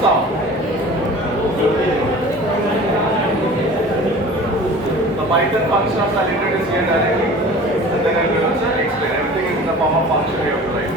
sum. The Python functions are introduced here directly, and then I will also explain. Everything is in the form of function you have to write.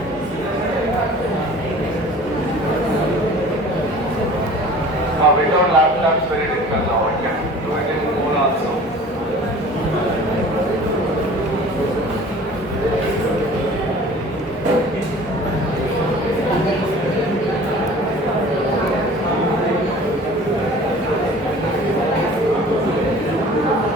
Without laptops, very difficult now. I can do it in phone also.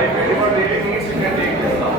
If anyone really needs, you can take this now.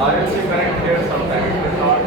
I will see correct here sometime. It is not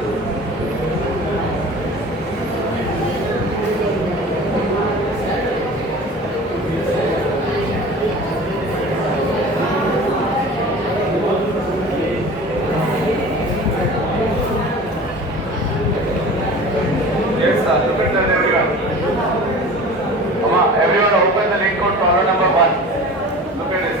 everyone open the link code problem number 1. Look at this.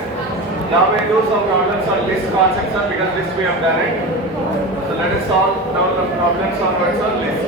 Now we do some problems on list concepts because list we have done it. So let us solve now the problems on what's on list.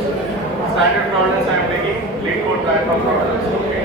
Standard problems I am taking, link code type of problems. Okay.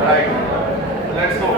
Right. Let's go.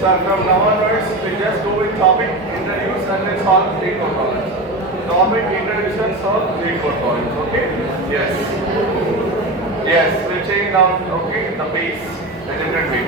So from now onwards we just go with topic, introduce and then solve link code problems. Topic, introduction, solve link code problems. Okay? Yes. Yes, we'll change now, okay, the base, a different way.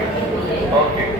Okay.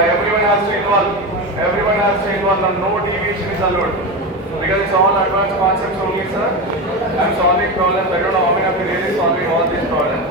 Everyone has to involve. Everyone has to involve. No deviation is allowed. Because it's all advanced concepts only, sir. I'm solving problems. I don't know how many of you really solving all these problems.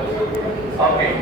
Okay.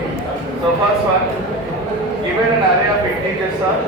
So first one, given an array of integers, sir.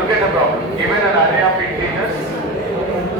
Look at the problem. Given an array of integers,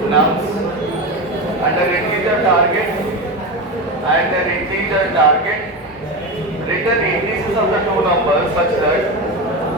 nums, and an integer target, and an integer target, return indices of the two numbers such that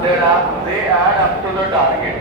they add up to the target.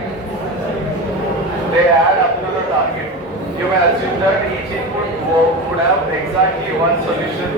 They add up to the target. You may assume that each input would have exactly one solution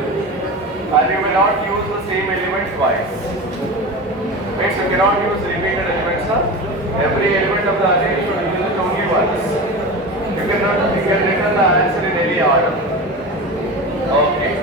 and you will not use the same element twice. Means you cannot use repeated elements. Every element of the array you should use it only once. You can return the answer in any order. Okay.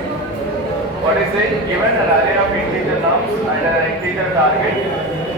What is it? Given an array of integer nums and an integer target,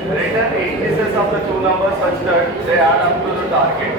return indices of the two numbers such that they add up to the target.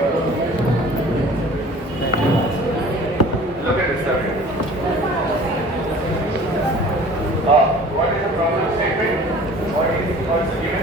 Look at this. What is the problem statement? What is given?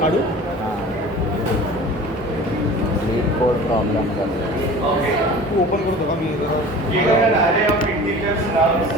What is code problem कर okay. Open कर दो मी जरा Given an array of integers nums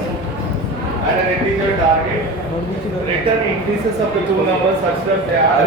and an integer target, return indices of the two numbers such that they are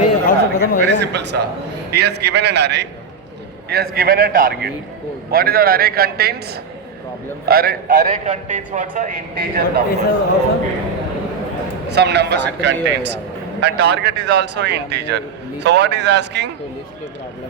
very simple, sir. He has given an array. He has given a target. What is our array contains? Array contains what's a integer number. Some numbers it contains. And target is also integer. So what is asking?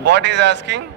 What is asking?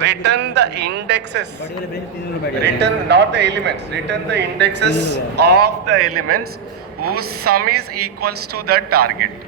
Return the indexes. Return not the elements. Return the indexes of the elements whose sum is equals to the target.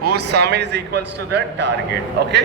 Whose sum is equals to the target. Okay.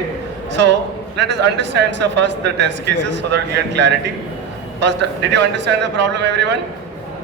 So let us understand first the test cases so that we get clarity. First, did you understand the problem, everyone?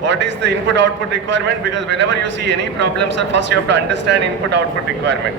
What is the input-output requirement? Because whenever you see any problems, first you have to understand input-output requirement.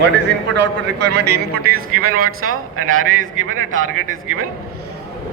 What is input-output requirement? Input is given what, sir? An array is given, a target is given.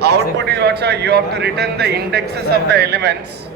Output is what, sir? You have to return the indexes of the elements.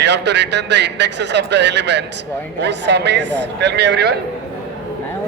You have to return the indexes of the elements whose sum is, tell me everyone,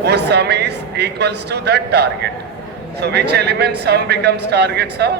वो sum is equals to that target. So which element sum becomes target sum?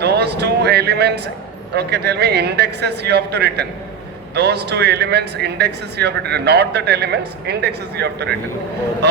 Those two elements, okay, tell me indexes you have to return. Those two elements indexes you have to return, not that elements, indexes you have to return.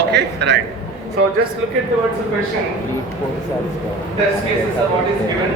Okay, right. So just look at towards the question. Leet code search करो Test cases are what is given.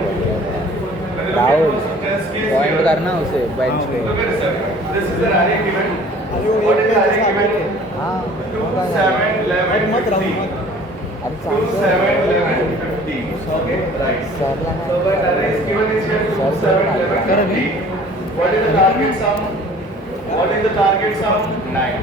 Rahul Test case point given. करना उसे bench पे Look at this, sir. This is the array given. What is the array given? हाँ 2, 7, 11, 15. अब 2, 7, 11, 15. Okay, right. Sir लगा So the array is given is here 2, 7, 11, 15. What is the target sum? What is the target sum? 9.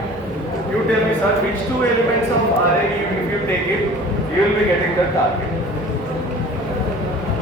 You tell me, sir, which two elements of array if you take it, you will be getting the target.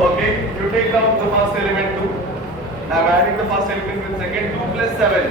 Okay, you take out the first element 2. I am adding the first element with second 2 plus 7.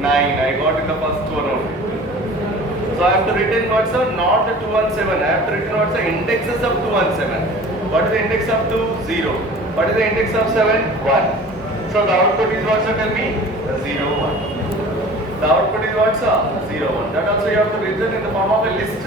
9. I got in the first two round. So I have to return what's the not the 2 and 7. I have to return what's the indexes of 2 and 7. What is the index of 2? 0. What is the index of 7? 1. So the output is what's the tell me? 0, 1. The output is what's the 0, 1. That also you have to return in the form of a list.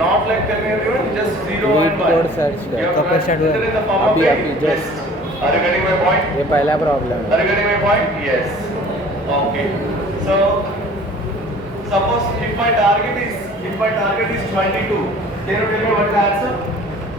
Not like tell me everyone, just 0 lead and 1. Code search You have कर to return in the form of अभी a अभी list. Just Are you getting my point? ये पहला problem Are है you getting my point? Yes. Okay. So suppose if my target is 22, can you tell me what is the answer?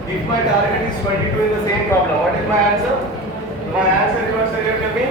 If my target is 22 in the same problem, what is my answer? My answer is what you tell me?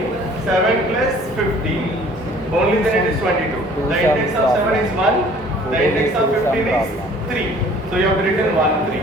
7 plus 15. Only then it is 22. The index of 7 is 1. The index of 15 is 3. So you have to return 1, 3.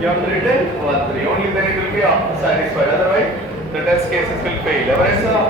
You have to return 1, 3. Only then it will be satisfied. Otherwise, the test cases will fail. Ever answer?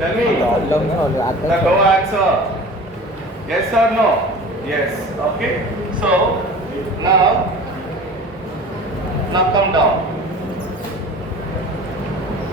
Tell me. Problem solve आता The no answer. Yes or no? Yes. Okay. So now come down.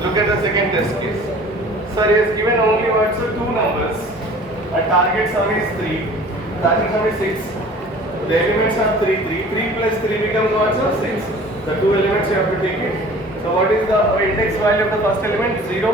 Look at the second test case. Sir, he has given only what's the two numbers. A target sum is 3. Target sum is 6. The elements are 3. 3 plus 3 becomes what's the 6. The two elements you have to take it. So what is the index value of the first element? 0.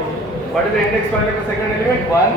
What is the index value of the second element? 1.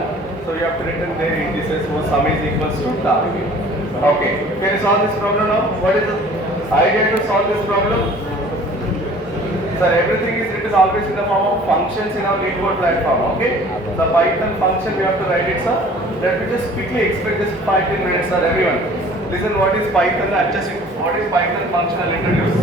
So you have to return their indices whose sum is equals to target. Okay. Can you solve this problem now? What is the idea to solve this problem? Sir, everything is written always in the form of functions in our LeetCode platform. Okay. The Python function we have to write it, sir. Let me just quickly explain this 5-10 minutes, sir. Everyone, listen. What is Python? What is Python function? I'll introduce,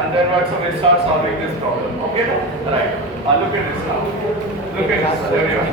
and then what? So we'll start solving this problem. Okay. Right. Look at this now. Look at this, everyone.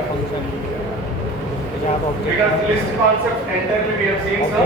Because list concept entirely we have seen, sir.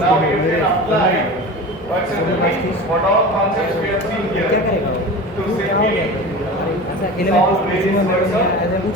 Now we will apply what's in the list. What all concepts we have seen here to simply solve various words of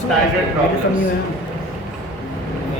standard problems.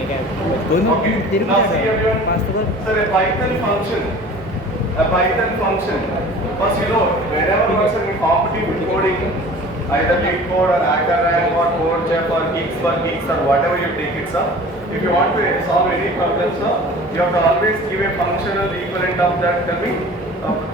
Okay. Now see everyone. Sir, a Python function. First, you know, whenever you are in competitive coding, either LeetCode or HackerRank or CodeChef or Geeks or whatever you take it, sir. If you want to solve any problem, sir, you have to always give a functional equivalent of that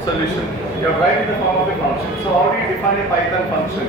solution. You have write in the form of a function. So how do you define a Python function?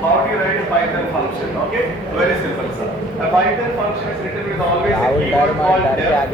How do you write a Python function? Okay, very simple, sir. A Python function is written with always a keyword called def,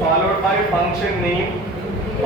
followed by function name. The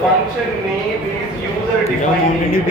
function name is user defined name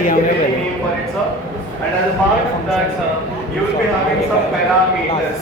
for it, sir. And as a part of that, sir, you will be having some parameters.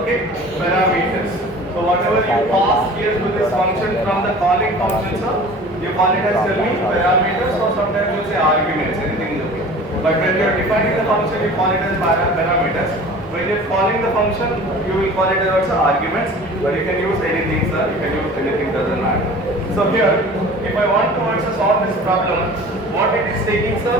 Okay, parameters. So whatever you pass here to this function from the calling function, sir, you call it as tell me parameters, or sometimes you say arguments. Anything is okay. But when you are defining the function, you call it as parameters. When you are calling the function, you will call it as also arguments. But you can use anything, sir. You can use anything, doesn't matter. So here, if I want to also solve this problem, what it is taking, sir?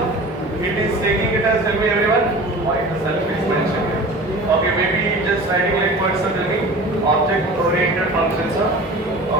It is taking it as, tell me everyone, why the self is mentioned here. Okay, maybe just writing like words, sir, tell me, object-oriented function, sir.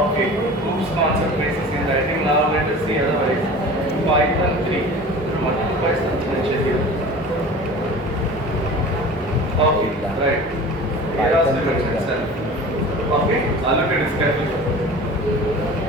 Okay, oops, concept basis in writing. Now let us see otherwise. Python 3, multiply mentioned here. Okay, right. Here also mentioned, sir. Okay, look at this calculus.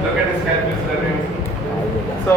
Look at this calculus, everyone. So,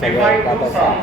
define two sum.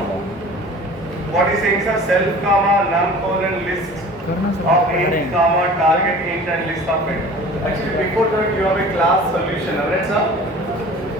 What is saying, sir? Self, comma, num, colon, list of int, comma, target int and list of int. Actually, before that, you have a class solution. Alright, sir?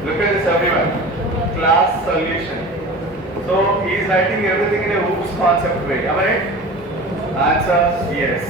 Look at this, everyone. Class solution. So he is writing everything in a OOPS concept way. Am I right? Answer yes.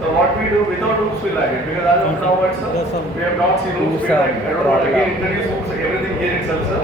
So what we do without OOPS we write it because as of now, what, sir? We have not seen OOPS. We write. I don't want to again introduce OOPS. Everything here itself, sir.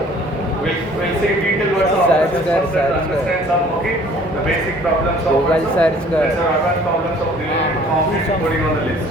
We'll say detailed words of understand some. Okay. The basic problems of Google search kar. That's our advanced problems of related complex coding on the list.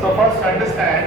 So first understand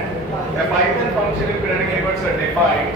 a Python function is running what's defined.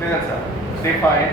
Listen, sir. Defined.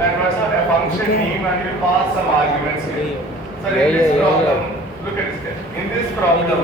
And what's a function name and you pass some arguments here. So in this problem, look at this guy. In this problem,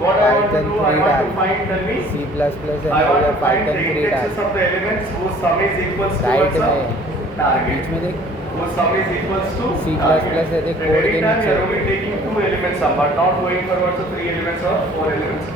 what I want to do, I want to find, tell me, C++ and I want to find Python the 3 indexes of the elements whose sum is equals to right what's a में target. बीच में देख Whose sum is equals to C++ target. है देख And code every के time you are नीचे only taking two elements sum, but not going for what's a 3 elements or 4 elements.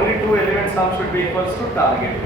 Only 2 elements sum should be equals to target.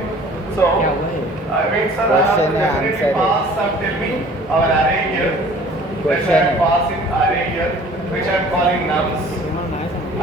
So, I mean, sir, I have to Question and definitely answer. pass some, tell me, our array here, which Question I am है. passing array here, which I am calling nums,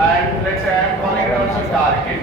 and let's say I am calling it also target.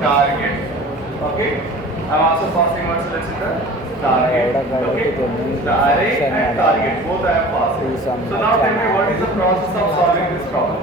Target. Okay? I am also passing what's let's say the target. Okay? The array and target, both I am passing. So now tell me what is the process of solving this problem?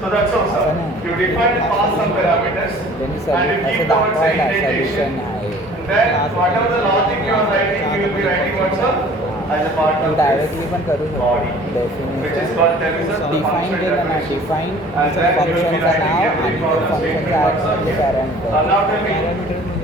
So that's all, sir. You define and pass some parameters, त्यांनी and you असं keep the what's दाखवायला indentation. Solution आहे And then whatever the logic you are writing, you will be writing what's up as a part तू of directly this पण करू body, शकतो which is definition called definition. Define केलं ना define And then you will be फंक्शनचं writing now every आणि problem फंक्शनच्या statement what's up आतमधले here. Parameter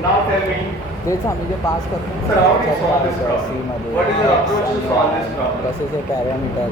Now tell me, तेच आम्ही जे पास करतो sir, how do you solve this problem? C What is your मध्ये approach to solve this problem? कसे ते parameter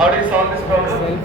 How do you solve this problem?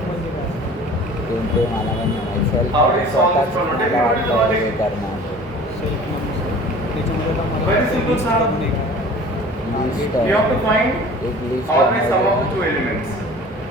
ते मला पण self How do you solve this problem? Tell me what is the logic? हे करणार Very simple, sir. List You have to find एक list always sum of the two elements.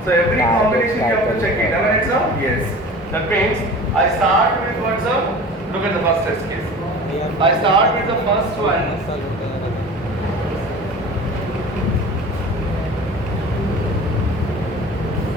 So every combination you have to check it. Am I right, sir? Yes. That means I start with what's up? Look at the first test case. I start with the first one.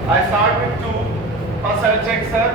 I start with 2. First I'll check, sir.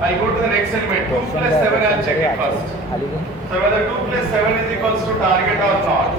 I'll go to the next element. 2 plus 7 I'll check it first. खाली दे So whether 2 plus 7 is equals to target or not.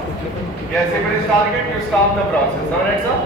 Yes, if it is target, you stop the process. Alright, sir?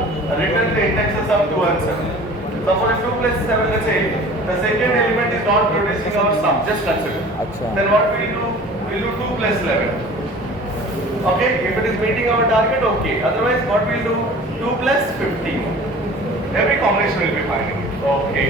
Return the indexes of 2 and 7. Suppose 2 plus 7, let's say, the second element is not producing our sum. Just consider. अच्छा Then what we do? We'll do 2 plus 11. Okay? If it is meeting our target, okay. Otherwise, what we'll do? 2 plus 15. Every combination will be finding it. Okay.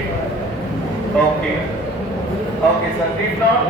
Okay. Okay, sir. If not,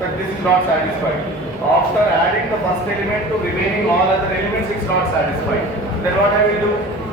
but this is not satisfied. After adding the first element to remaining all other elements, it's not satisfied. Then what I will do?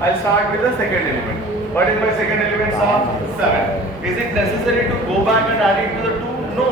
I'll start with the second element. What is my second element, sir? 7. Is it necessary to go back and add it to the 2? No.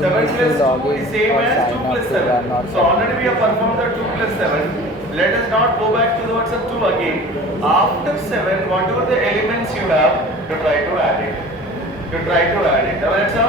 7 plus 2 is same as 2 plus 7. So already we have performed the 2 plus 7. Let us not go back to the words of 2 again. After 7, whatever the elements you have, you try to add it. You try to add it. The answer?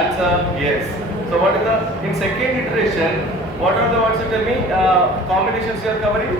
Answer, yes. So what is the, in second iteration, what are the words you tell me, combinations you are covering?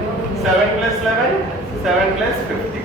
7 plus 11, 7 plus 50.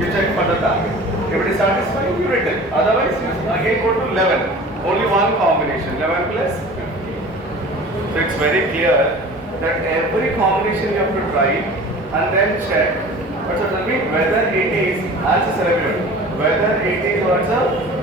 You check for the target. If it is satisfying, you return. Otherwise, you again go to 11. Only one combination, 11 plus 50. So it's very clear that every combination you have to try and then check. But so tell me whether it is, answer celebrate, whether it is also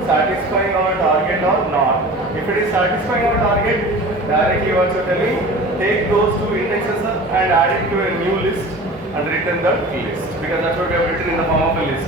satisfying our target or not. If it is satisfying our target, directly also tell me, take those two indexes and add it to a new list and return the list. Because that's what we have written in the form of a list.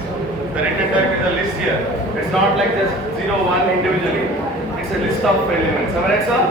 The return type is a list here. It's not like just 0, 1 individually. It's a list of elements. Am I right, sir?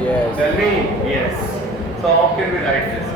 yes Tell me, yes. So how can we write this?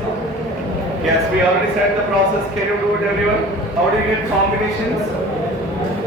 Yes, we already said the process. Can you do it, everyone? How do you get combinations?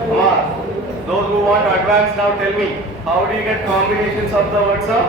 Come on. Those who want advanced now, tell me. How do you get combinations of the words of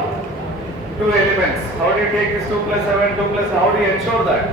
2 elements? How do you take this 2 plus 7, 2 plus, how do you ensure that?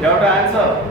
You have to answer.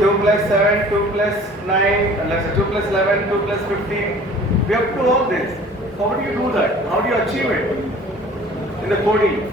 2 plus 7, 2 plus 9, let's say 2 plus 11, 2 plus 15. We have to do all this. How do you do that? How do you achieve it in the coding?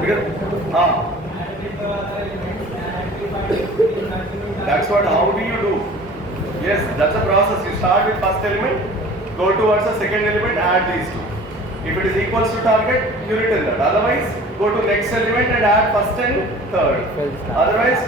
Because, That's what, how do you do? Yes, that's a process. You start with first element, go towards the second element, add these two. If it is equals to target, you return that. Otherwise, go to next element and add first and third. Otherwise,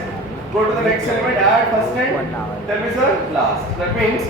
go to the next element, add first and, tell me sir, last. That means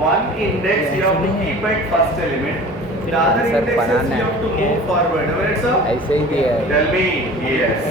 one index you have to keep at first element. The other Sir, indexes banana. you have to move forward. Am I right, sir? I say the Tell me, yes.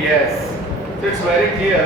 Yes. So it's very clear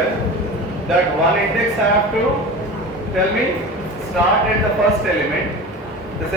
that one index I have to, tell me, start at the first element. For the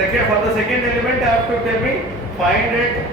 second element I have to tell me, find it.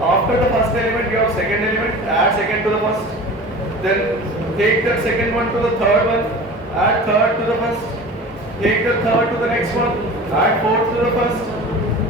After the first element you have second element, add second to the first. Then take that second one to the third one, add third to the first. Take the third to the next one, add fourth to the first.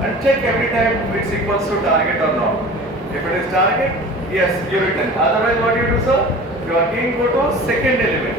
And check every time it's equals to target or not. If it is target, yes, you return. Otherwise, what you do, sir? You again go to second element.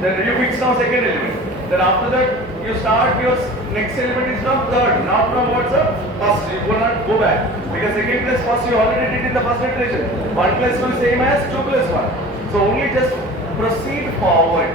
Then you fix now second element. Then after that, you start your next element is from third, not from what, sir? First. You will not go back. Because second plus first you already did in the first iteration. 1 plus 2 is same as 2 plus 1. So only just proceed forward.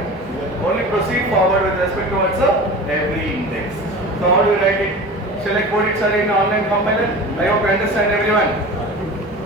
Only proceed forward with respect to what, sir? Every index. So how do you write it? Shall I code it, sir, in online compiler? I hope you understand everyone.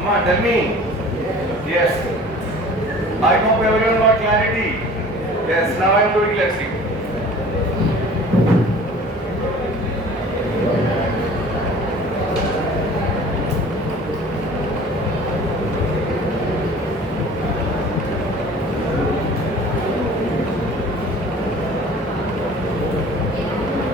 Come on, tell me. Yes. I hope everyone got clarity. Yes, now I am doing, let's see.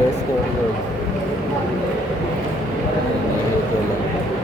US code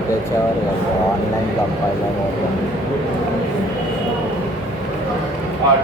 त्याच्यावर online compiler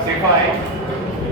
Define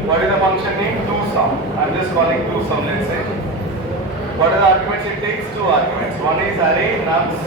what is the function name? ToSum. I'm just calling ToSum, let's say. What are the arguments it takes? Two arguments. One is array nums,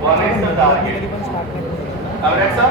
one is the target. Am I right, sir?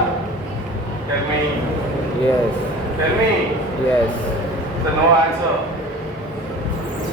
Tell me. Yes. Tell me. Yes. So no answer.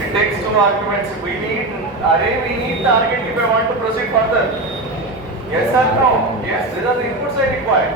It takes two arguments. We need array, we need target if I want to proceed further. Yes or no? Yes, these are the inputs I require.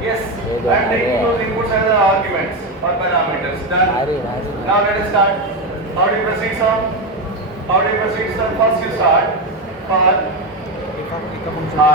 Yes, I am taking those inputs as the arguments or parameters. Done. Now let us start. How do you proceed, sir? How do you proceed, sir? First you start for I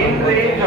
in range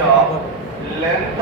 of length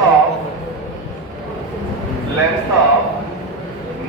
of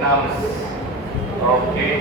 nums. Okay.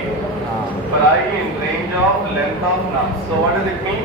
For I in range of length of nums. So what does it mean?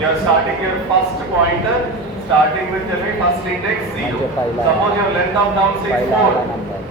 You are starting your first pointer, starting with tell me first index 0. Suppose your length of nums is 4.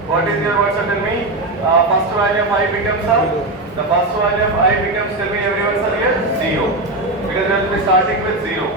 What is your what's tell me? First value of I becomes the first value of I becomes, tell me everyone sir here, 0. Because we will be starting with 0.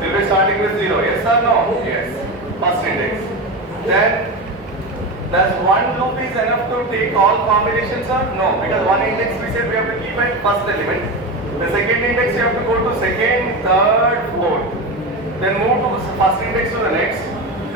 We will be starting with 0. Yes or no? Yes. First index. Then does one loop is enough to take all combinations or no? Because one index we said we have to keep at first element. The second index you have to go to second, third, fourth. Then move to first index to the next.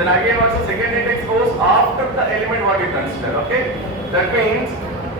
Then again also second index goes after the element what you consider. Okay? That means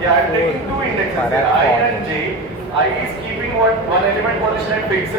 yeah, I am taking two indexes there, I and j. I is keeping what one element position at fixed.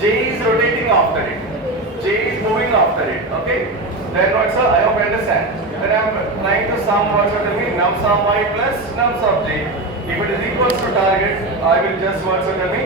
J is rotating after it. J is moving after it. Okay? Then what sir? I hope you understand. Then I am trying to sum what tell me nums of I plus nums of j. If it is equals to target, I will just what tell me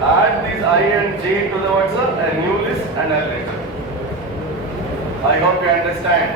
add these I and j to the what sir? A new list and I'll return. I hope you understand.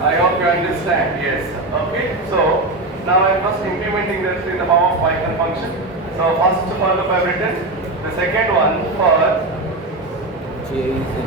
I hope you understand. Yes. Okay. So now I am just implementing this in the form of Python function. So first for loop I have written. The second one for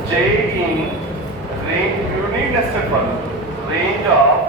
j in range. You need nested for loop. Range of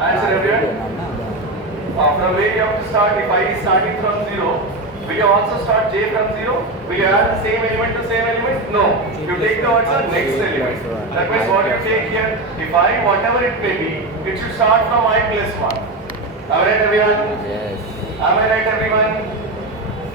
answer everyone. From where you have to start. If I is starting from 0, will you also start j from 0? Will you add the same element to same element? No. You take the what's the next element. That means what you take here, if I whatever it may be, it should start from I plus 1. Am I right everyone? Yes. Am I right everyone?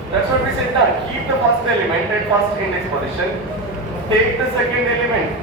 That's what we said now. Keep the first element at first index position. Take the second element.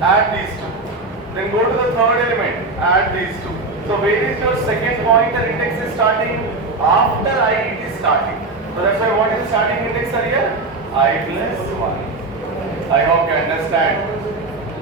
Add these two. Then go to the third element, add these two. So where is your second pointer index is starting? After I it is starting. So that's why what is the starting index sir here? I plus 1. I hope you understand.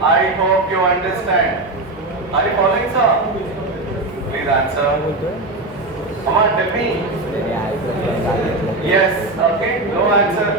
I hope you understand. Are you following sir? Please answer. Come on, tell me. त्याने I plus 1 सांगितलं. Yes, okay, no answer.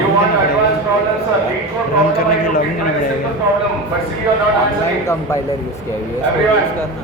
You want advanced problems or lead code problem? I hope it's very simple problem, but still you are not online answering. Compiler use किया VS code Everyone. Use करना.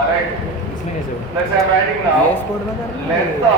Alright, इसमें कैसे हो? let's have writing now. VS code में करना.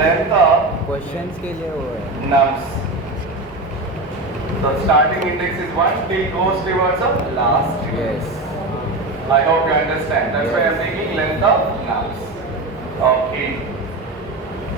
Length of questions के लिए वो है. nums. The starting index is 1 till goes towards the last. Yes. I hope you understand. That's why I'm taking length of nums. Okay.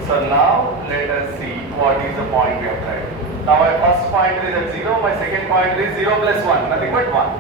So now let us see what is the point we have tried. Now my first pointer is at 0, my second pointer is 0 plus 1, nothing but 1.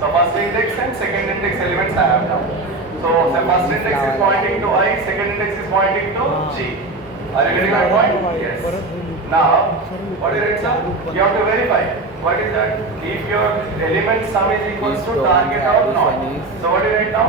So first index and second index elements I have now. So the first index is pointing to I, second index is pointing to G. Are you getting my point? Yes. Now, what is it sir? You have to verify. What is that? If your element sum is equals to target or not. So what is it now?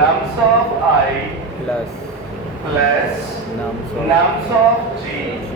Nums of I Plus plus nums of G. G.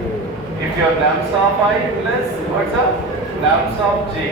If your nums of I plus what's up? Nums of G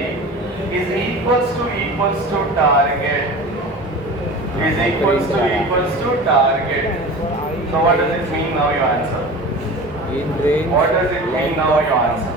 is equals to target. Is equals to target. So what does it mean now you answer? In range. What does it mean now you answer?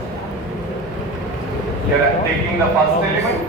You are taking the first element.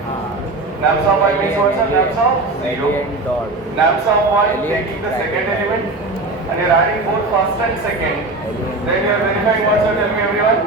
Nums of I means what's up? Nums of 0. Alien dot. Nums of Y taking the second element and you're adding both first and second. Then you're verifying what's up, tell me everyone.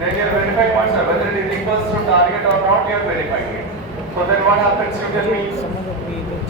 Then you're verifying what's up, whether it is equals to target or not, you're verifying it. So then what happens, you tell me.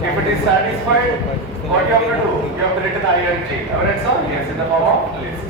If it is satisfied, what you have to do? You have to written I and J. Alright sir? Yes, in the form of list.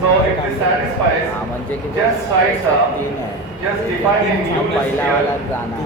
So if this satisfies, हाँ म्हणजे की just write sir, 3 है. just define a new list पहिला वाला here. जाना.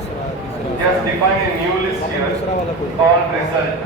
Just define a new list here दूसरा वाला code. called result.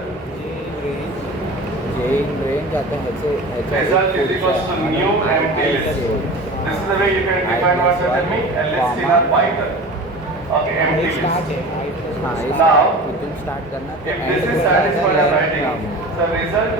J in range आता है ह्याचे Result is equals to new empty list. This is the way you can define what's tell me a list in a Python. Okay, empty list. हाँ इस Now, इथून start करना. If this is satisfied I'm writing, so result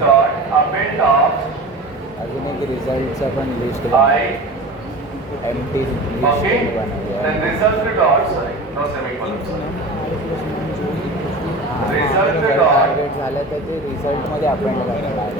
dot append of अजून एक रिझल्टचा पण list I. Empty list Okay. बनवूया. Then result dot sorry, no semicolon. Result dot target झालं तर ते रिझल्ट मध्ये अपेंड करणार.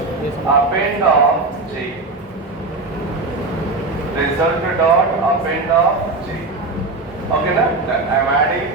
append of J. Result dot append of J. Okay, now then I am adding.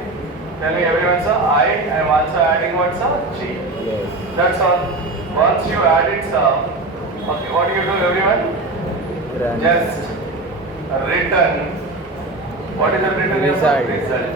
Tell me everyone, sir. I am also adding what, sir? G. Yes. That's all. Once you add it, sir. Okay, what do you do, everyone? Run. Just return. What is the return? Result. Result.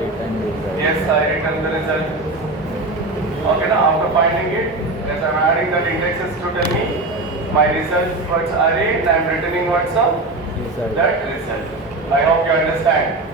Return result. Yes, I return the result. Okay, now after finding it, yes, I am adding that indexes to tell me my result. What's array? And I am returning what's up? Result. That result. I hope you understand.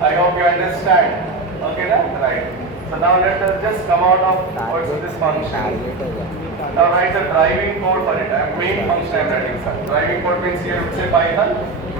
I hope you understand. Okay, now right. So now let us just come out of what's this function. Target आहे. Now write the driving code for it. Main function I am writing, sir. Driving code means here would say Python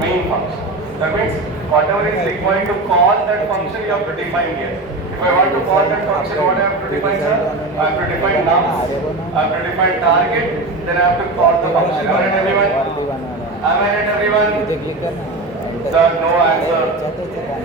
main function. That means whatever is required to call that function you have to define here. If I want to call that function, what I have to define, sir? I have to define nums. I have to define target. Then I have to call the function. Am I right, everyone? वरती बनवणार. Am I right, everyone? इथे click कर ना. Enter. Sir, no answer. याच्यातच आहे का?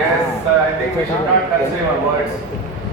Yes, I think we should not consider our words.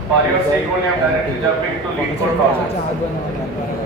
For your sake only I am directly jumping to lead code problems.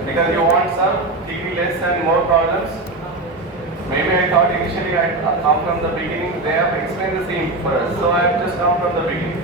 Because you want some TV less and more problems. Maybe I thought initially I come from the beginning, they have explained the same for us. So I have just come from the beginning.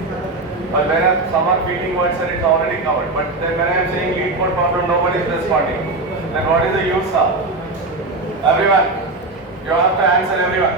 But when some are feeding words and it's already covered. But then when I am saying lead code problem, nobody is responding. Then what is the use of? Everyone, you have to answer everyone.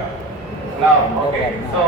Now, okay, so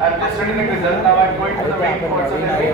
I'm just returning result. Now I'm going to the main code. So tell me,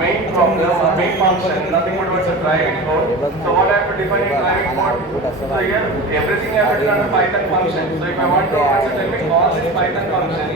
main problem, main function, nothing but what's a driving code. So what I have to define in driving code? So here, everything I have written under Python function. So if I want to also tell me call this Python function,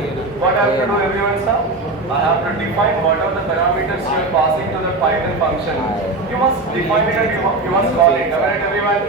what I have to do, everyone, sir? I have to define what are the parameters you are passing to the Python function. You must define it and you must call it. Am I right, everyone?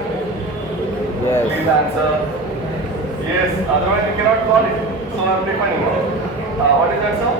Yes. Please answer. Yes, otherwise you cannot call it. So I am defining it. What is that, sir?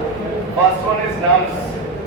First one is nums.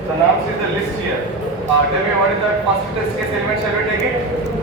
So nums is the list here. Tell me what is the first test case element, shall we take it?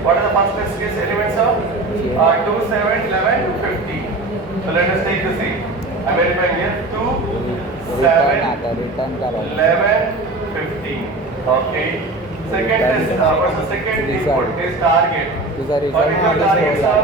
What are the first test case elements, sir? 2, 7, 11, 15. So let us take the same. I'm verifying here. 2, 7, return करा 11, 15. Okay. Second test, what's the second input? Is target. तुझा What is your target, sir?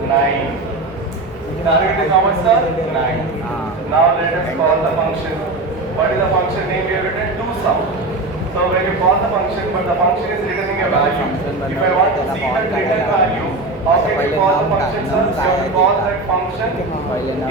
Result 9. Target is how much, sir? 9. हाँ Now let us call the function. What is the function name we have written? Do sum. So when you call the function, but the function is returning a value. If I want to see that return value, how can you call the function, sir? You have to call that function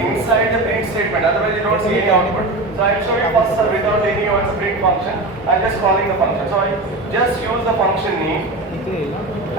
inside the print statement. Otherwise, you don't see any output. So I'll show you first, sir, without any print function. I'm just calling the function. So I just use the function name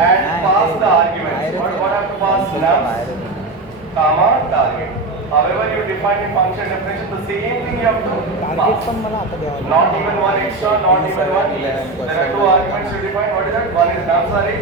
and pass the arguments. What I have to pass? Nums, comma, target. However, you define the function definition, the same thing you have to target pass. पण मला आता द्यावं Not even one extra, not even one less. There are two arguments you define. What is that? One is nums array,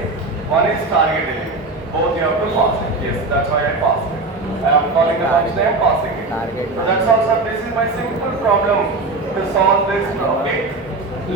one is target array. Both you have to pass it. Yes, that's why I passed it. I am calling the function, I am passing it. Target. So that's all, sir. This is my simple problem to solve this topic.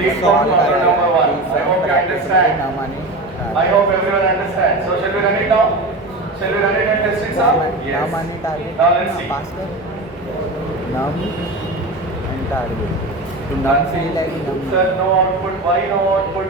Lead code problem number 1. I hope you understand. I hope everyone understands. So shall we run it now? Shall we run it and test it, sir? Yes. नाम आणि target Now let's see. पास कर नाम आणि target तू नाम लिहिलं आहे की नाम Sir, no output. Why no output?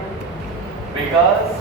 Because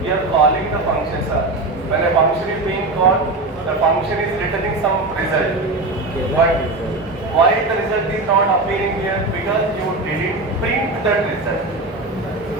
we are calling the function, sir. When a function is being called, the function is returning some result. But why the result is not appearing here? Because you didn't print that result.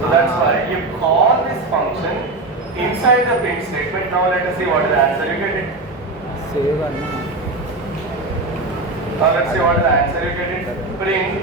So that's why you call this function inside the print statement. Now let us see what is the answer. You get it? Save कर ना Now let's see what is the answer. You get it? Print.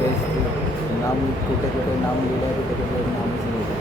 तेच ते. नाम कुठे कुठे नाम लिहिलं कुठे कुठे नामच लिहिलं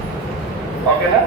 Okay, na?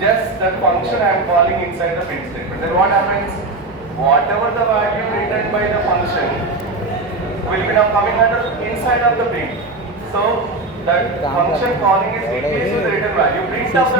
Just that function I am calling inside the print statement. Then what happens? Whatever the value written by the function will be now coming under inside of the print. So that function calling is replaced with the written value. Print of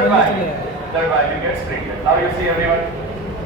that value gets printed. Now you see everyone.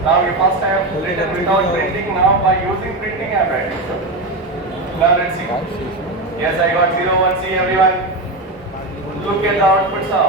Now you first I have written without printing. Now by using printing I am writing. So now let's see. काय station Yes, I got 0, 1. See everyone. Look at the outputs now.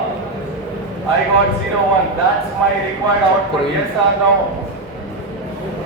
I got 0, 1. That's my required output. Yes or no?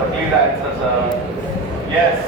So please answer, sir. Yes.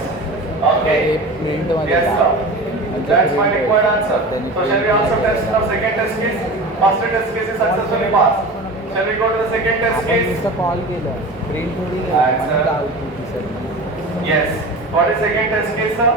Okay. Print मध्ये Yes, sir. That's my required answer. Then So shall we also test now second test case? First test case is successfully passed. Shall we go to the second test आपण case? नुसतं call केलं print थोडी Answer. Output दिसत नाही Yes. What is second test case, sir?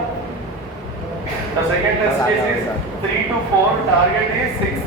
The second test case is 3 to 4. Target is 6.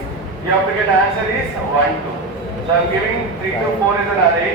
You have to get answer is 1, 2. So I'm giving 3 to 4 is an array.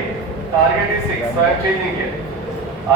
Target is 6. So I'm changing it.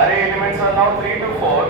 Array elements are now 3 to 4.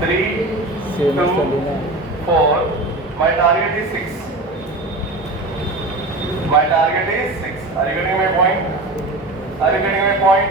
3, 2, 4. My target is 6. My target is 6. Are you getting my point? Are you getting my point?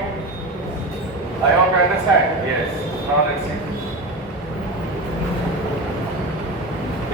I hope you understand. Yes. Now let's see.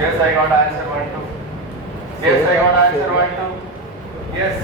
Yes, I got answer 1, 2. Yes, I got answer 1, 2. Yes.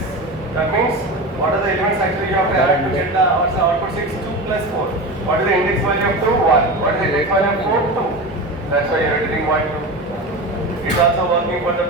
That means what are the elements actually you have to add to get the output 6, 2 plus 4. What is the index value of 2? 1. What is the index value of 4? 2. That's why you are getting 1, 2. It's also working for the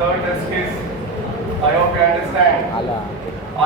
third test case. I hope you understand. आला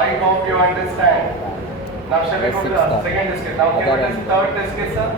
I hope you understand. Now shall we go to the second test case? Now give us third test case, sir.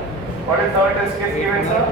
What is third test case given, sir?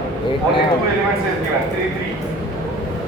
Only 2 elements is given. 3, 3.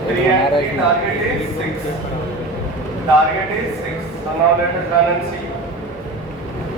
3 and 3. Target is 6. Target is 6. So now let us run and see.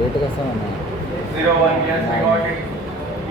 Rate कसं म्हणा 0, 1. Yes, we got it.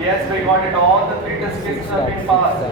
Yes, we got it. All the 3 test cases have been passed.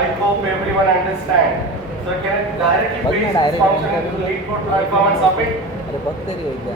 I hope everyone understand. So can I directly But paste not this direct function into the lead code platform and submit? अरे बघ तरी एकदा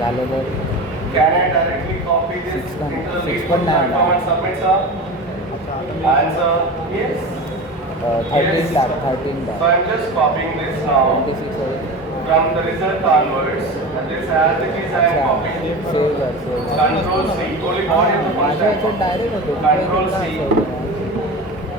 झालं तर Can I directly copy this Six one. into the Six lead one code nine. platform and submit, sir? Answer yes. 13 torque 13 So torque I'm just copying this now 26 आहे from the result onwards. And this as it is I am copying. Save कर save Control C. Only body of the माझ्या याच्यात function. Direct होतो Control C.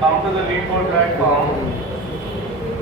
Come to the lead code platform.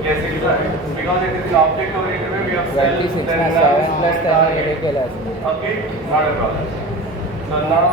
Yes, it is right. Because it is an object oriented way, we have cell, 26 then ना null, 7 plus then त्याने हे target. केलं असणार Okay, not a problem. So now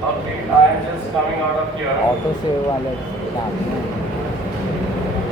Okay, I am just coming out of here. Auto save वाले काम है.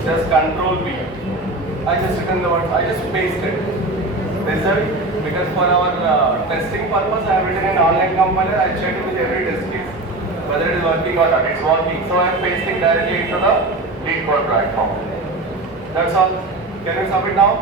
Just control V. I just written the words. I just pasted. Result, because for our testing purpose, I have written an online compiler. I checked with every test case whether it is working or not. It's working, so I am pasting directly into the lead code platform. That's all. Can we submit now?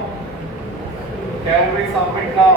Can we submit now?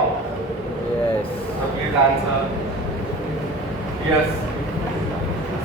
Yes. So please answer. Yes.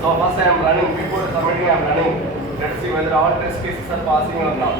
So first I am running. Before submitting, I am running. Let's see whether all test cases are passing or not.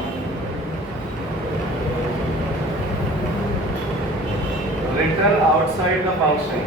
Return outside the function.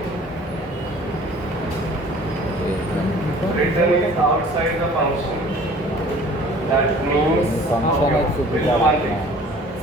Return is outside the function. That means Function okay, is to be we'll do one thing.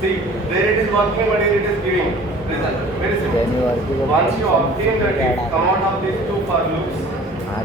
See, there it is working, but here it is giving result. Very Then you are simple. to Once you obtain the date, come out of these two for loops.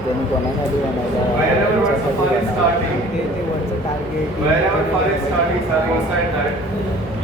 त्यांनी कोणासाठी बनवलं? Wherever what's for is starting, ते वरचं target wherever for is starting, sir, inside that.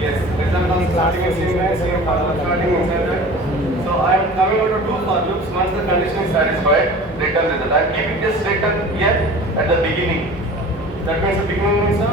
Yes, result of starting is same for loop starting inside that. So I am coming out of two for loops. Once the condition is satisfied, return result. I am keeping this return here at the beginning. That means the beginning means I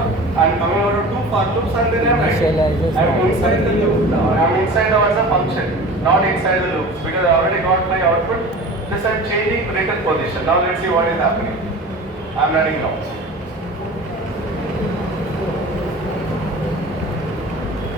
am coming out of two for loops and then I am writing. I am inside the loop now. I am inside the function, not inside the loops, because I already got my output. Just I am changing return position. Now let's see what is happening. I am running now.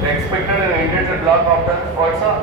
The expected and intended block after what's up?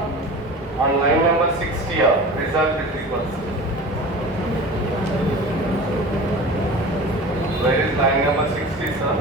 On line number 60 here, result is equals. Where is line number 60, sir?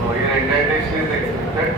Oh, here indentation is expected.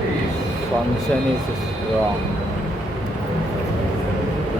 Please. function is wrong.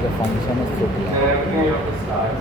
The function is too And everything you have to start.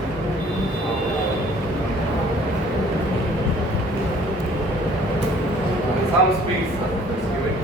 Some space, sir. Let's give it.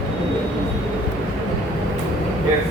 Yes.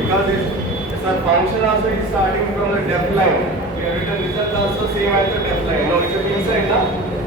Because it's a function also is starting from the def line. We have written result also same as the def line. No, it should be inside now.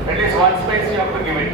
At least one space you have to give it.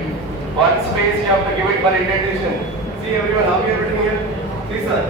One space you have to give it for indentation. See everyone, how we have written here? See sir,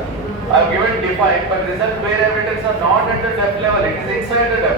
I have given define, but result where I have written are not at the def level. It is inside the def.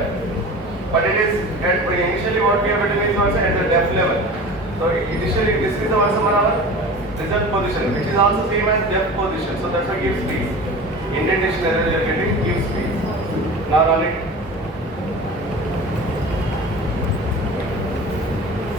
But it is at initially what we have written is also at the def level. So initially this is also our result position, which is also same as depth position. So that's why gives space. Indentation error we are getting gives space. Now run it.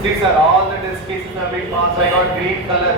See sir, all the test cases have been passed. I got green color.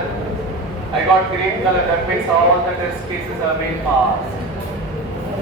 That means all the test cases have been passed.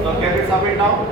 So can we submit now?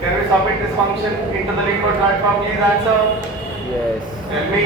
Can we submit this function into the LeetCode platform? Please answer. Yes. Tell me.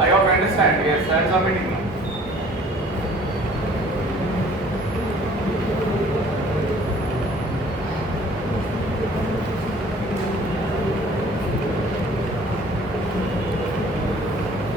I hope you understand. Yes, I am submitting now.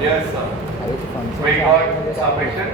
Yes, sir. We got submission,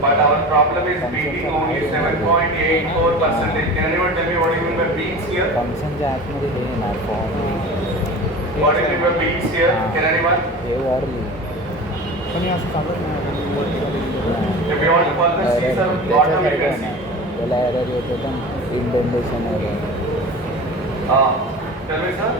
but our problem is beating only 7.84%. Can anyone tell me what do you mean by beats here? फंक्शनच्या आतमध्ये हे येणार form. What do you mean by beats here? Can anyone? हे वरली. पण हे असं चालत नाही. If you want to further see, sir, bottom you can see. त्याला error येतो पण indentation error. Tell me, sir.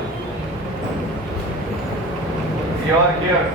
You are here.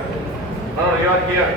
No, you are here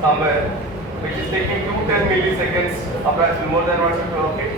somewhere, which is taking 210 milliseconds, approximately more than 1 second. Okay,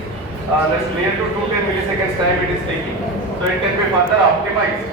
that's near to 210 milliseconds time it is taking. So it can be further optimized.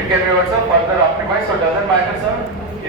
It can be also further optimized. So it doesn't matter, sir.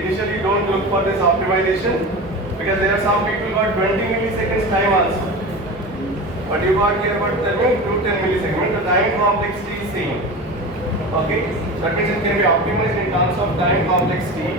Initially, don't look for this optimization because there are some people who got 20 milliseconds time also. But you got here about 210 milliseconds. The time complexity is same. Okay, that means it can be optimized in terms of time complexity.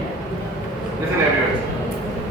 Listen everyone.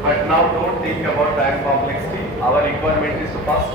But now don't think about time complexity. Our requirement is to first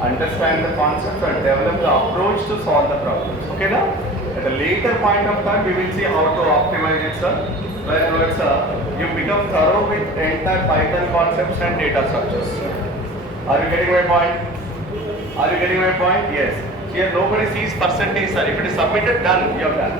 understand the concepts and develop the approach to solve the problems. Okay now? At a later point of time, we will see how to optimize it, sir. Whereas you become thorough with entire Python concepts and data structures. Are you getting my point? Are you getting my point? Yes. Here nobody sees percentage, sir. If it is submitted, done. You have done.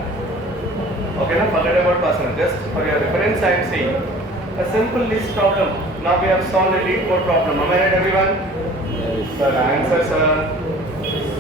Okay, now forget about percentage. Just for your reference, I am saying a simple list problem. Now we have solved a LeetCode problem. Am I right, everyone? Yes. Sir, answer, sir.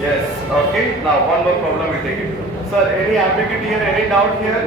Yes. Okay. Now one more problem we take it. Sir, any ambiguity here? Any doubt here?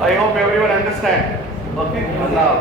I hope everyone understand. Okay. Now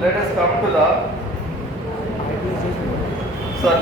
let us come to the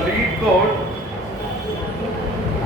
lead code.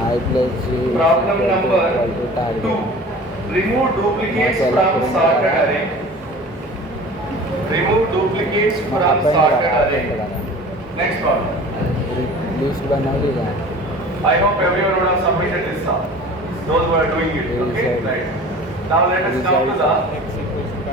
I plus G Problem equal number to target. 2. Remove duplicates Now, from select sorted करें। array. Remove duplicates mug from आपण sorted करा, आपण array. करा. Next problem. List बनवली का I hope everyone would have submitted this task. Those who are doing it. Okay. Result. Right. Now let us come to the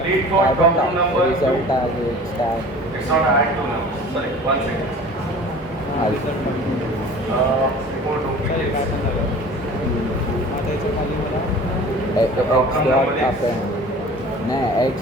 lead code आपण problem number 2. Result target start It's not add two numbers. Sorry. 1 second. Remove duplicates. आता याच्या खाली मला x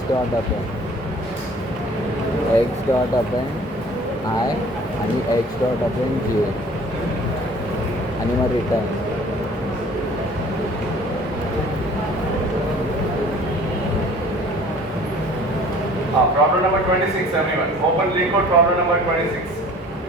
dot अपन नाही x dot अपन आय आणि x dot अपन जी आणि मग return Problem number 26, everyone. Open lead code problem number 26.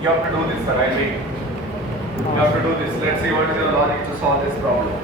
You have to do this, sir. I'll wait. You have to do this. Let's see what is your logic to solve this problem.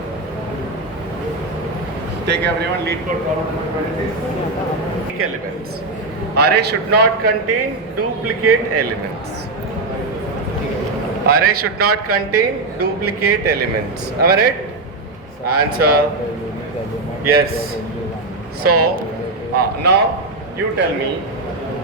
Take everyone lead code problem number 26. Elements. Array should not contain duplicate elements. Array should not contain duplicate elements. Am I right? Answer. Yes. So, now you tell me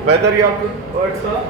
whether you have to sir,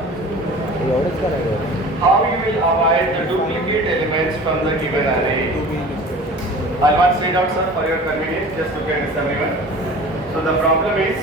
एवढंच करायचं how you will avoid the duplicate elements from the given array. I'll not say it out, sir, for your convenience. Just look at this, everyone. So the problem is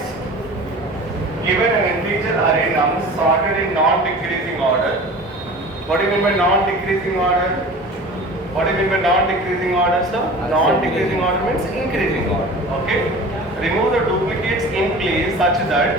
given an integer array num sorted in non-decreasing order. What do you mean by non-decreasing order? What do you mean by non-decreasing order, sir? Non-decreasing order means increasing order. Okay. Remove the duplicates in place such that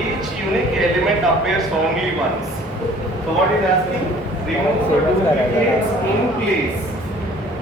each unique element appears only once. So what is asking? Remove the duplicates in place.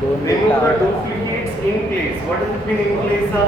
दोन Remove the duplicates in place. What does it mean in place, sir?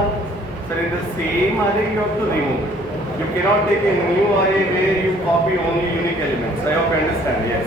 Sir, in the same array you have to remove. You cannot take a new array where you copy only unique elements. I hope you understand. Yes.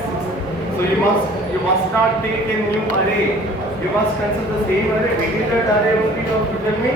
So you must not take a new array. You must consider the same array. Within that array only you have to tell me.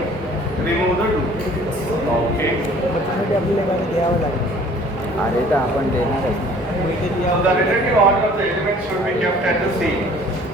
Remove the duplicates. Okay. त्यासाठी आपल्याला काय द्यावं लागेल अरे तर आपण देणारच ना So the relative order of the elements should be kept at the same.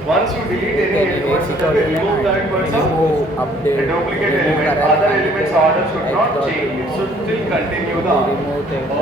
Once you delete any element, so that we remove that person, the duplicate element, other elements order should not change. It should still continue the order.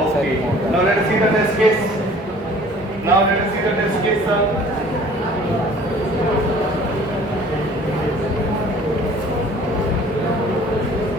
Okay. Now let us see the test case. Now let us see the test case, sir.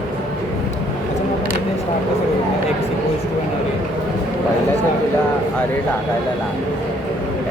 त्याच्यामुळे आपण इथे start कसं करूया x equals to N अरे पहिल्या तर तुला अरे टाकायला लागेल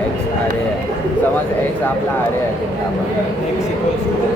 एक्स अरे आहे समज एक्स आपला अरे आहे तिथे आपण X equals to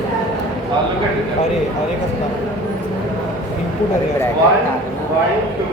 Look at it. अरे कसला इनपुट अरे ब्रॅकेट One, टाकणं one, two.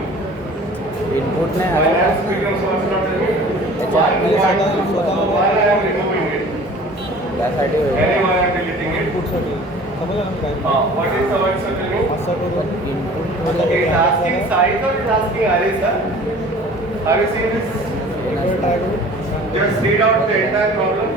इनपुट नाही When I आता am speaking, so it's not telling me. त्याच्या One, आतमध्ये one, सगळं two. So one I am removing it. त्यासाठी Anyone I am deleting it. इनपुटसाठी समजलं ना मी काय What is the word, sir? Tell me. असं करून input It is asking size or it is asking array, sir? Have you seen this? Just read out the entire problem.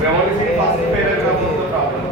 We have only seen first paragraph of the problem.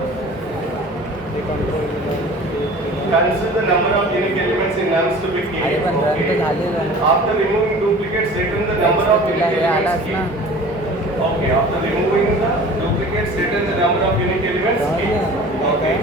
ते control Consider the number of unique elements in nums to be k. अरे पण run तर Okay. झालेलं आहे After removing duplicates, return the number of तुला unique हे आलाच elements ना k. Okay. After removing the duplicates, return the number of unique elements k. Okay.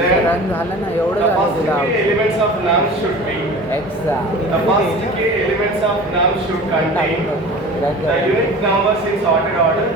Then run झालं ना एवढं the झालं first तुला k elements of nums should be. एक्सचा The first k elements of nums should contain the unique numbers in sorted order.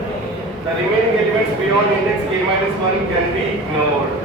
The remaining elements beyond index k minus 1 can be ignored.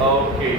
Okay.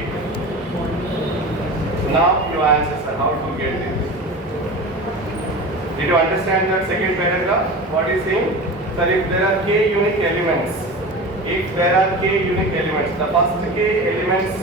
Now you answer, sir, how to get it. Did you understand that second paragraph? What is saying? Sir, if there are k unique elements, the first k elements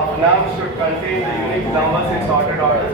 of num should contain the unique numbers in sorted order.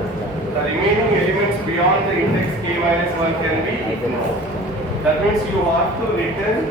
The remaining elements beyond the index k minus 1 can be ignored. That means you have to return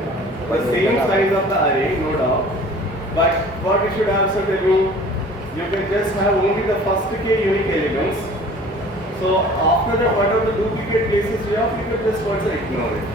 the same size of the array, no doubt. But what you should have, sir, tell me, you can just have only the first k unique elements. So after that, whatever the duplicate cases you have, you can just also ignore it.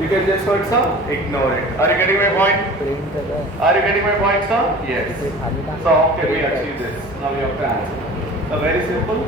You can just also ignore it. Are you getting my point? Print करा Are you getting my point, sir? Yes. इसे खाली ना So how can we achieve this? Now you have to answer. So very simple.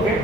Okay.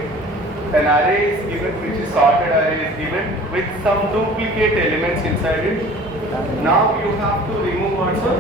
An array is given, which is sorted array is given with some duplicate elements inside it. Now you have to remove also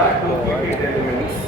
that duplicate elements.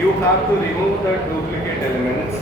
You have to remove the duplicate elements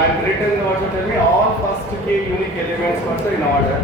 and return also tell me all first k unique elements also in order.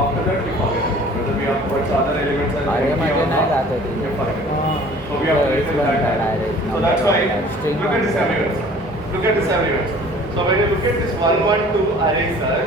After that we forget about whether we have put other elements as अरे empty म्हणजे or नाही not. जात आहे We forget. Ah. So we have to Yeah, return it's one that. direct So that's why string look at this one. elements. Look at this elements. So when you look at this 112 array, sir,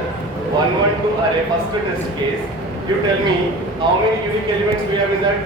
112 array first test case, you tell me how many unique elements we have in that?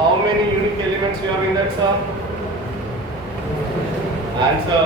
How many unique elements we have in that, sir? Answer.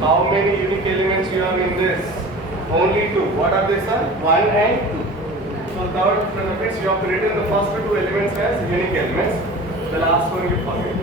How many unique elements you have in this? Only two. What are they, sir? 1 and 2. So third means you have to return the first two elements as unique elements. The last one you forget.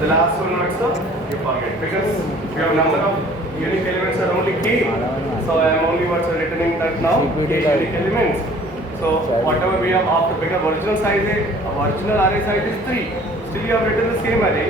The last one also you forget because we have number of unique elements are only k. So I am only what's returning that now k unique elements. So whatever we have after because original array size is 3. Still you have written the same array,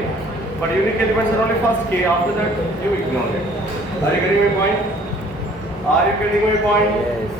but unique elements are only first k. After that you ignore it. Are you getting my point? Are you getting my point? Yes.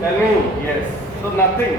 Tell me. Yes. So nothing.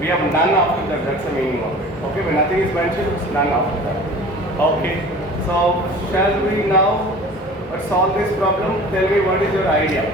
We have none after that. That's the meaning of it. Okay, when nothing is mentioned, it's none after that. Okay. So shall we now solve this problem? Tell me what is your idea?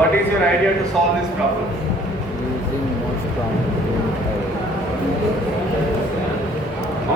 What is your idea to solve this problem? Using most common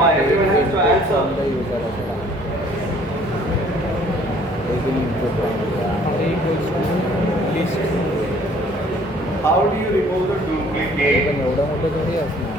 Everyone has to answer. from the user as well. Taking input from the Array equals to list. How do you remove the duplicate? पण एवढं मोठं थोडी असणार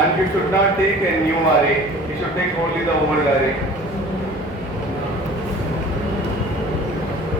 And you should not take a new array. You should take only the old array.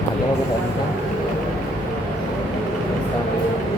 खाली बघा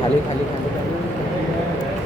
खाली खाली खाली खाली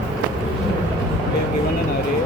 We have given an array,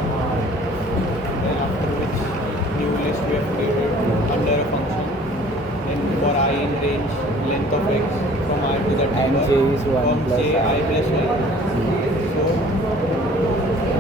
then after which new list we have created under a function. Then for I in range length of x from I to that And number j is 1 from plus j I. I plus 1. So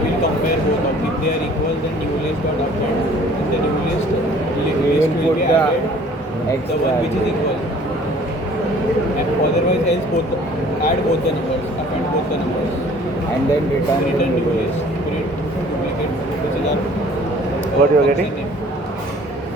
we'll compare both of. If they are equal, then new list got append. In the new list, we list will will put be the added the one which is extra equal. And otherwise else both add both the numbers, append both the numbers. and then return Return the new list, create duplicate, which is our What you are function getting? name.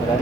run.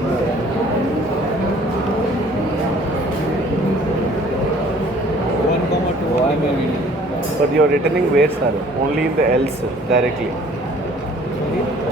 One comma two One only only. But you are returning where, sir? Only in the else directly.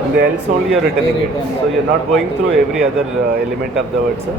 In the else only you are returning it. So you are not going through every other element of the word, sir.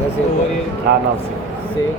That's Over it. here, Now see. Save.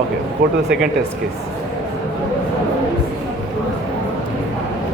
Okay, go to the second test case.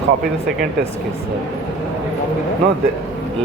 Copy the second test case, sir. No,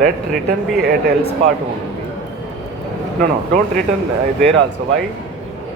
let return be at else part only. No, don't return there also. Why?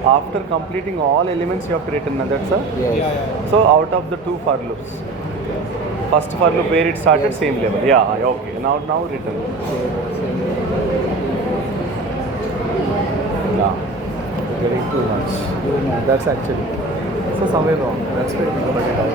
After completing all elements, you have to return that, sir. Yes. yeah. So out of the two for loops, first for loop where it started, Yes. same level. Yeah, okay. Now return. Save. Yeah, getting too much. That's actually so somewhere wrong. That's why we got it out.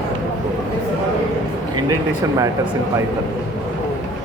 Indentation matters in Python.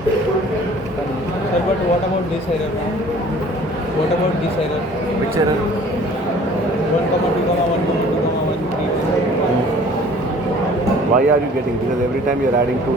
Sir, but what about this error? What about this error? Which error? 1 comma 2 comma 1 comma 2 comma 1 3. Why are you getting? Because every time you are adding 2.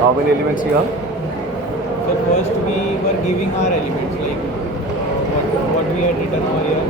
How many elements you have? So first we were giving our elements like what we had written over here.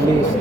List.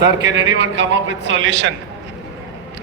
Sir, can anyone come up with solution?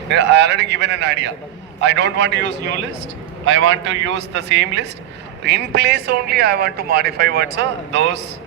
I already given an idea. I don't want to use new list. I want to use the same list. In place only I want to modify what's those.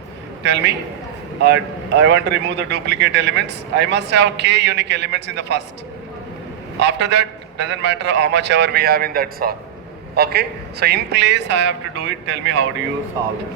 Tell me. I want to remove the duplicate elements. I must have k unique elements in the first. After that, doesn't matter how much ever we have in that cell. Okay? So in place, I have to do it. Tell me, how do you solve it?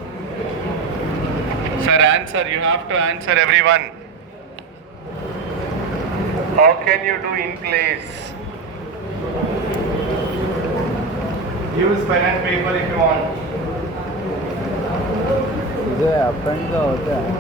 Sir, answer. You have to answer, everyone. How can you do in place? Use pen and paper if you want. तुझे अपन का होता है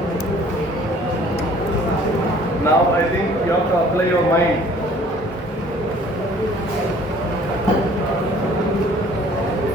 Now I think you have to apply your mind.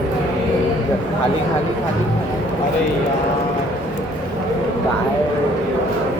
खाली खाली खाली अरे यार काय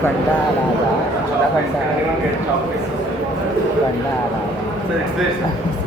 कंटाळा आला मला कंटाळा Anyone get chocolates? कंटाळा आला So it's this.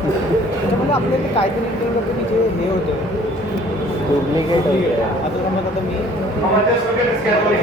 म्हणजे आपल्याला काहीतरी केलं तरी जे हे होतं डुप्लिकेट होते आता समज आता मी Come on, just look at this carefully.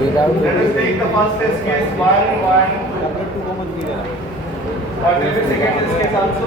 Without Let us take the first test case 1, 1, 2. आपलं टू कॉमन दिलेला Or let me second test case also.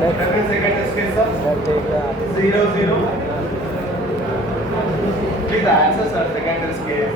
Let me second test case sir. Sir ते 0, 0. Please answer sir, second test case.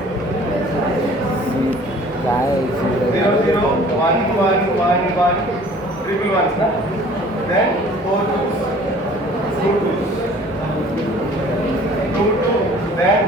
काय 0, 0, 1, 1, 1, 1. Triple ones, na? Then 4 twos. 2 twos. 2, 2. Then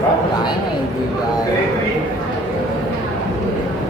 काय माहिती काय 3, 3.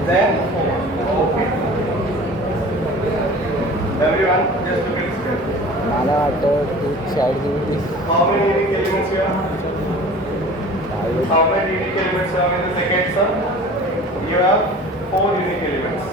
Then 4. Okay. Everyone, just look at this carefully. मला वाटतं तू side दिली How many unique elements you have? काय How many unique elements you have in the second sum? You have 4 unique elements.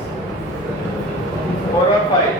4 or 5?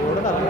एवढं झालं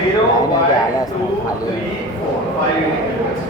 0, Dala 1, 2, asna, 3, 4, 5 unique elements.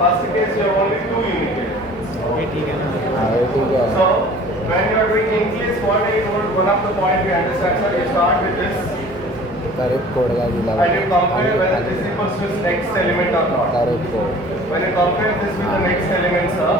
First case you have only 2 unique elements. हे ठीक आहे ना आहे ठीक आहे So, when you are doing English, what I told, one of the point we understand, sir, you start with this correct code काय दिला and you compare whether this equals to its next element or not. Correct code When you compare this with the next element, sir,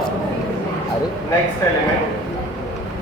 अरे next element,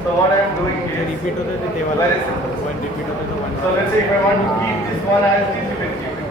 so what I am doing is, repeat होतं ते तेव्हा Very simple. One repeat होतं तर one so let's say if I want to keep this one as this, you can keep it.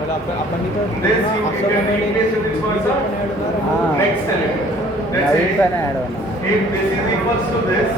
पण आपण इथं This you can replace with this one, sir. हां Next element. Let's नवीन पण say add होणार if this is equals to this,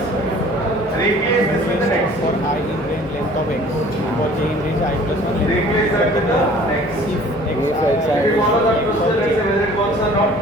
replace this with the next. for I in range length of x for j in range I plus 1 length Replace that with the next. if If x x If you I- follow that procedure, let's say whether it works or not.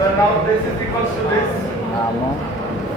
So now this is equals to this. हां मग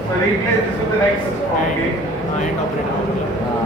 So replace this with the next. Okay. and operator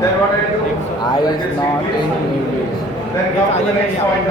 Then what I do? I I is just not replace in it. English. Then come to the next point.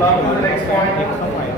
Come to the next point. x of y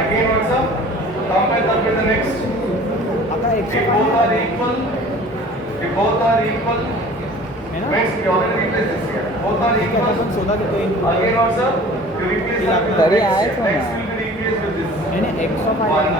Again what's up? Compare that with the next. आता x If of both y are equal, if both are equal, है ना means you already replace this here. Both are ठीक आहे आता equal. आपण शोधा देतो Again what's up? You replace that with the तरी next. आहेच ना. Next will be replaced with this. नाही नाही x of y One.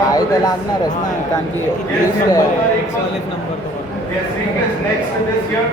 आहे तर लागणारच ना कारण की Yes, लिस्ट yes, आहे x वालेच नंबर तो Yes, replace next with this here.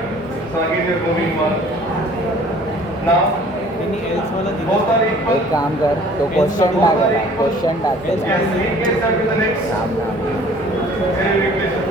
So again you're moving one. Now त्यांनी else वाला दिला both are equal. एक काम कर तो क्वेश्चन टाकायला क्वेश्चन टाकायला Yes, replace that with the next. थांब ना Then you replace it.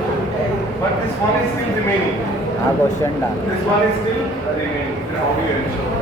But this one is still remaining. हा क्वेश्चन टाक This one is still remaining. Then how do you ensure?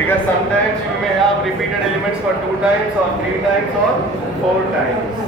Because sometimes you may have repeated elements for 2 times or 3 times or 4 times.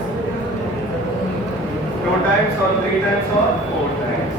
2 times or 3 times or 4 times.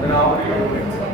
Then how do you do it, sir?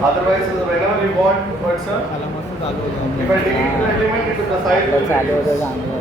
Otherwise, whenever you want, what, sir? मला मस्त चालू होतं If I delete the element, it is the size will चालू होतं reduce. चांगलं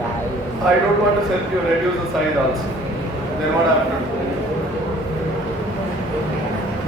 काय I don't want to help you reduce the size also. Then what I have to do?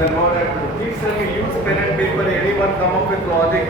Then what I have to do? Please tell me, use pen and paper. Anyone come up with logic?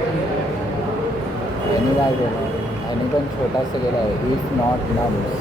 यांनी काय केलं यांनी पण छोटासा केलं आहे if not nums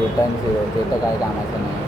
return zero ते तर काय कामाचं नाही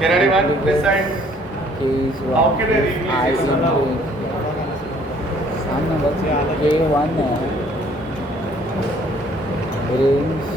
Can anyone decide? Case How can I replace I this? सांग ना बस के वन आहे रेंज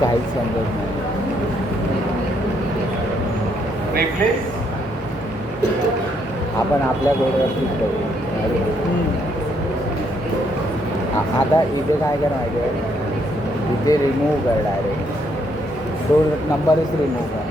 काहीच समजत नाही Replace? आपण आपल्या बोर्डवरतीच करू आता इथे काय कर माहिती आहे, इथे रिमूव्ह कर डायरेक्ट, तो नंबरच रिमूव्ह कर.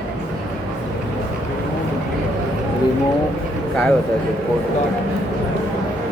रिमूव्ह काय होतं ते code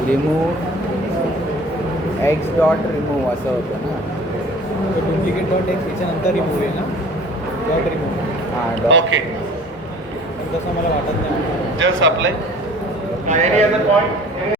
remove x dot remove असं होतं ना. डुप्लिकेट डॉट एक्स याच्यानंतर रिमूव्ह आहे ना, डॉट रिमूव्ह. हां डॉट. Okay, पण तसं मला वाटत नाही. just apply. Any other point?